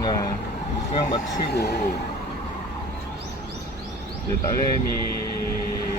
그냥 수영 마치고 이제 딸내미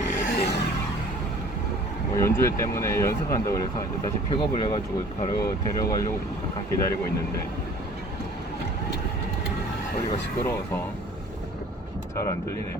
뭐 연주회 때문에 연습한다고 그래서 이제 다시 픽업을 해가지고 바로 데려가려고 잠깐 기다리고 있는데 소리가 시끄러워서 잘 안 들리네요.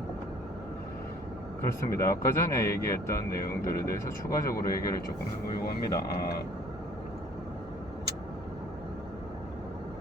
그렇습니다. 아까 전에 얘기했던 내용들에 대해서 추가적으로 얘기를 조금 해보려고 합니다.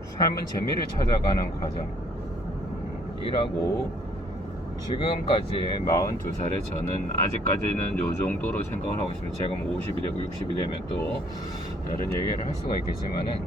삶은 재미를 찾아가는 과정이라고 지금까지 42살의 저는 아직까지는 요 정도로 생각을 하고 있습니다. 제가 뭐 50이 되고 60이 되면 또 다른 얘기를 할 수가 있겠지만은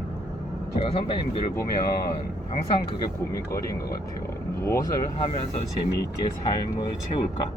제가 선배님들을 보면 항상 그게 고민거리인 것 같아요. 무엇을 하면서 재미있게 삶을 채울까?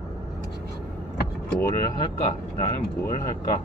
뭐를 할까? 나는 뭘 할까?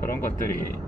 그런 것들이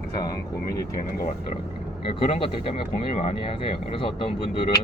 항상 고민이 되는 것 같더라고요. 그런 것들 때문에 고민을 많이 하세요. 그래서 어떤 분들은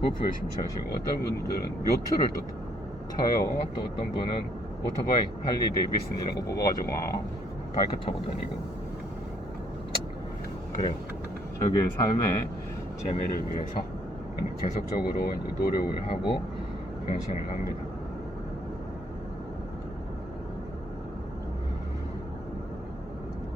골프 열심히 치시고 어떤 분들은 요트를 또 타요. 또 어떤 분은 오토바이, 할리 데이비슨 이런 거 뽑아가지고 바이크 타고 다니고 그래요. 저게 삶의 재미를 위해서 계속적으로 이제 노력을 하고 변신을 합니다.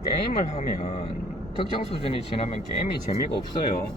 게임을 하면 특정 수준이 지나면 게임이 재미가 없어요.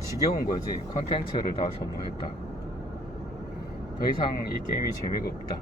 지겨운 거지. 컨텐츠를 다 소모했다. 더 이상 이 게임이 재미가 없다.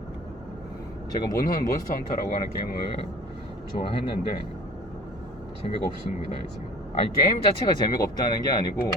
제가 몬스터 헌터라고 하는 게임을 좋아했는데 재미가 없습니다. 이제 아니 게임 자체가 재미가 없다는 게 아니고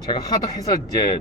제가 하도 해서 이제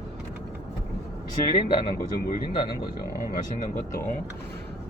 질린다는 거죠. 물린다는 거죠. 맛있는 것도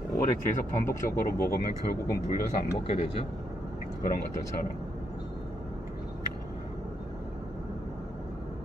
오래 계속 반복적으로 먹으면 결국은 물려서 안 먹게 되죠. 그런 것들처럼.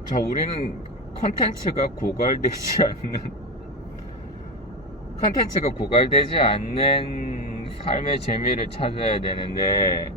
자, 우리는 컨텐츠가 고갈되지 않는 삶의 재미를 찾아야 되는데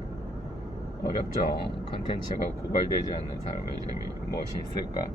어렵죠. 컨텐츠가 고갈되지 않는 삶의 재미 무엇이 있을까?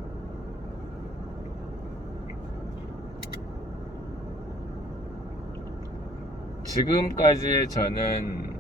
지금까지 저는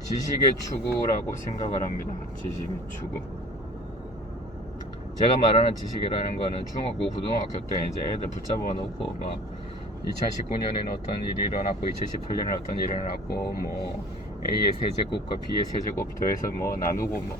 지식의 추구라고 생각을 합니다. 지식의 추구. 제가 말하는 지식이라는 거는 중학교, 고등학교 때 이제 애들 붙잡아 놓고 막 2019년에는 어떤 일이 일어났고 2018년에 어떤 일이 일어났고 뭐 A의 세제곱과 B의 세제곱 더해서 뭐 나누고 뭐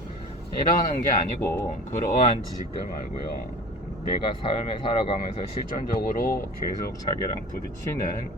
이러는 게 아니고 그러한 지식들 말고요. 내가 삶을 살아가면서 실존적으로 계속 자기랑 부딪히는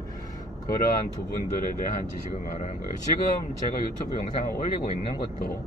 그러한 부분들에 대한 지식을 말하는 거예요. 지금 제가 유튜브 영상을 올리고 있는 것도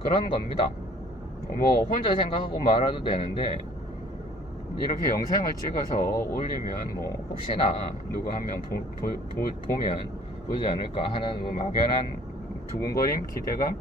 그런 겁니다. 뭐 혼자 생각하고 말아도 되는데 이렇게 영상을 찍어서 올리면 뭐 혹시나 누구 한 명 보면 보지 않을까 하는 뭐 막연한 두근거림, 기대감.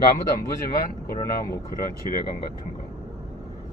아무도 안 보지만 그러나 뭐 그런 기대감 같은 거,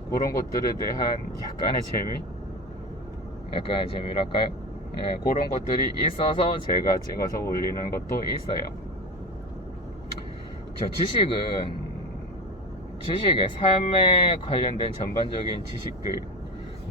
그런 것들에 대한 약간의 재미랄까요? 예, 그런 것들이 있어서 제가 찍어서 올리는 것도 있어요. 저 지식의 삶에 관련된 전반적인 지식들.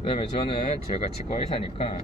그 다음에 저는 제가 치과의사니까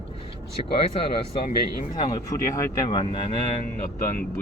치과의사로서 내 임상을 풀이할 때 만나는 어떤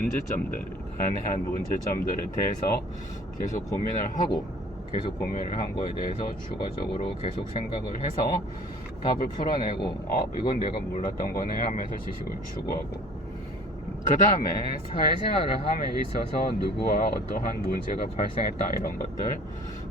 난해한 문제점들에 대해서 계속 고민을 한 거에 대해서 추가적으로 계속 생각을 해서 답을 풀어내고 이건 내가 몰랐던 거네 하면서 지식을 추구하고, 그 다음에 사회생활을 함에 있어서 누구와 어떠한 문제가 발생했다 이런 것들,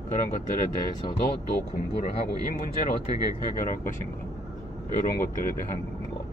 그런 것들에 대해서도 또 공부를 하고 이 문제를 어떻게 해결할 것인가 이런 것들에 대한 거,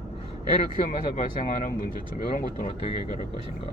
애를 키우면서 발생하는 문제점 이런 것들은 어떻게 해결할 것인가.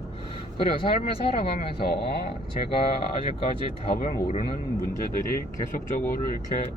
그리고 삶을 살아가면서 제가 아직까지 답을 모르는 문제들이 계속적으로 이렇게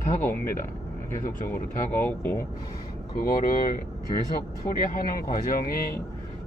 다가옵니다. 계속적으로 다가오고 그거를 계속 풀이하는 과정이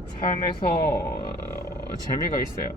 삶에서 재미가 있어요.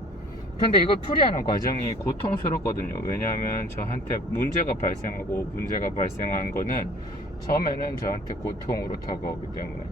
근데 이걸 풀이하는 과정이 고통스럽거든요. 왜냐하면 저한테 문제가 발생한 거는 처음에는 저한테 고통으로 다가오기 때문에.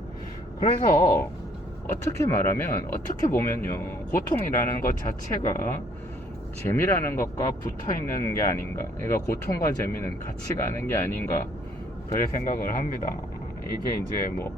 그래서 어떻게 보면요, 고통이라는 것 자체가 재미라는 것과 붙어있는 게 아닌가. 그러니까 고통과 재미는 같이 가는 게 아닌가, 그렇게 생각을 합니다. 이게 이제 뭐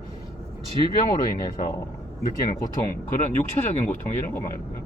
질병으로 인해서 느끼는 고통, 그런 육체적인 고통 이런 거 말고요.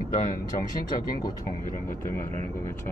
일단 정신적인 고통 이런 것들 말하는 거겠죠.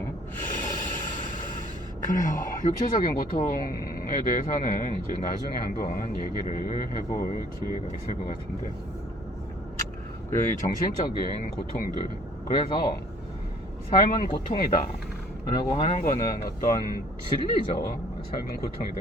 그래요. 육체적인 고통에 대해서는 이제 나중에 한번 얘기를 해볼 기회가 있을 것 같은데, 그리고 이 정신적인 고통들, 그래서 삶은 고통이다 라고 하는 거는 어떤 진리죠. 삶은 고통이다.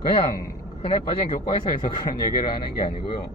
그냥 흔해 빠진 교과서에서 그런 얘기를 하는 게 아니고요.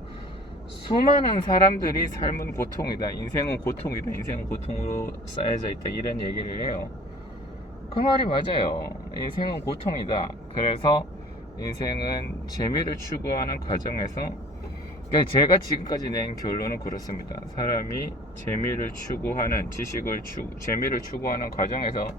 수많은 사람들이 삶은 고통이다, 인생은 고통이다, 인생은 고통으로 쌓여져 있다, 이런 얘기를 해요. 그 말이 맞아요. 인생은 고통이다. 그래서 인생은 재미를 추구하는 과정에서, 그러니까 제가 지금까지 낸 결론은 그렇습니다. 사람이 재미를 추구하는, 재미를 추구하는 과정에서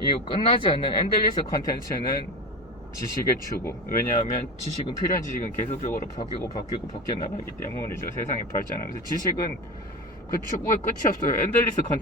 이 끝나지 않는 엔들리스 컨텐츠는 지식의 추구. 왜냐하면 필요한 지식은 계속적으로 바뀌어 나가기 때문이죠. 세상이 발전하면서 지식은 그 추구의 끝이 없어요.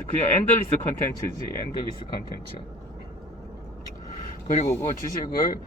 그냥 엔들리스 컨텐츠지. 엔들리스 컨텐츠. 그리고 그 지식을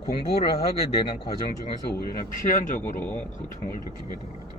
공부를 하게 되는 과정 중에서 우리는 필연적으로 고통을 느끼게 됩니다.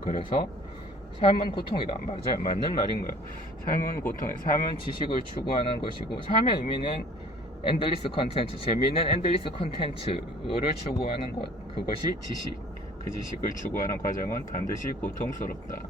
그래서 삶은 고통이다. 맞아요. 맞는 말인 거예요. 삶은 고통이다. 삶은 지식을 추구하는 것이고, 삶의 의미는 엔들리스 컨텐츠, 재미있는 엔들리스 컨텐츠를 추구하는 것, 그것이 지식. 그 지식을 추구하는 과정은 반드시 고통스럽다.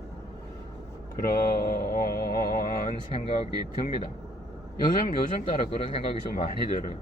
그런 생각이 듭니다. 요즘 따라 그런 생각이 좀 많이 들어요.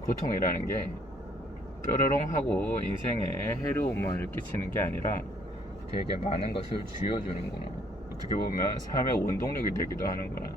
고통이라는 게 뾰로롱하고 인생에 해로움을 끼치는 게 아니라 되게 많은 것을 쥐어주는구나. 어떻게 보면 삶의 원동력이 되기도 하는구나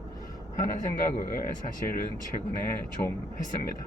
하는 생각을 사실은 최근에 좀 했습니다.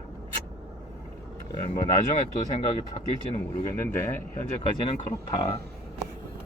뭐 나중에 또 생각이 바뀔지는 모르겠는데 현재까지는 그렇다.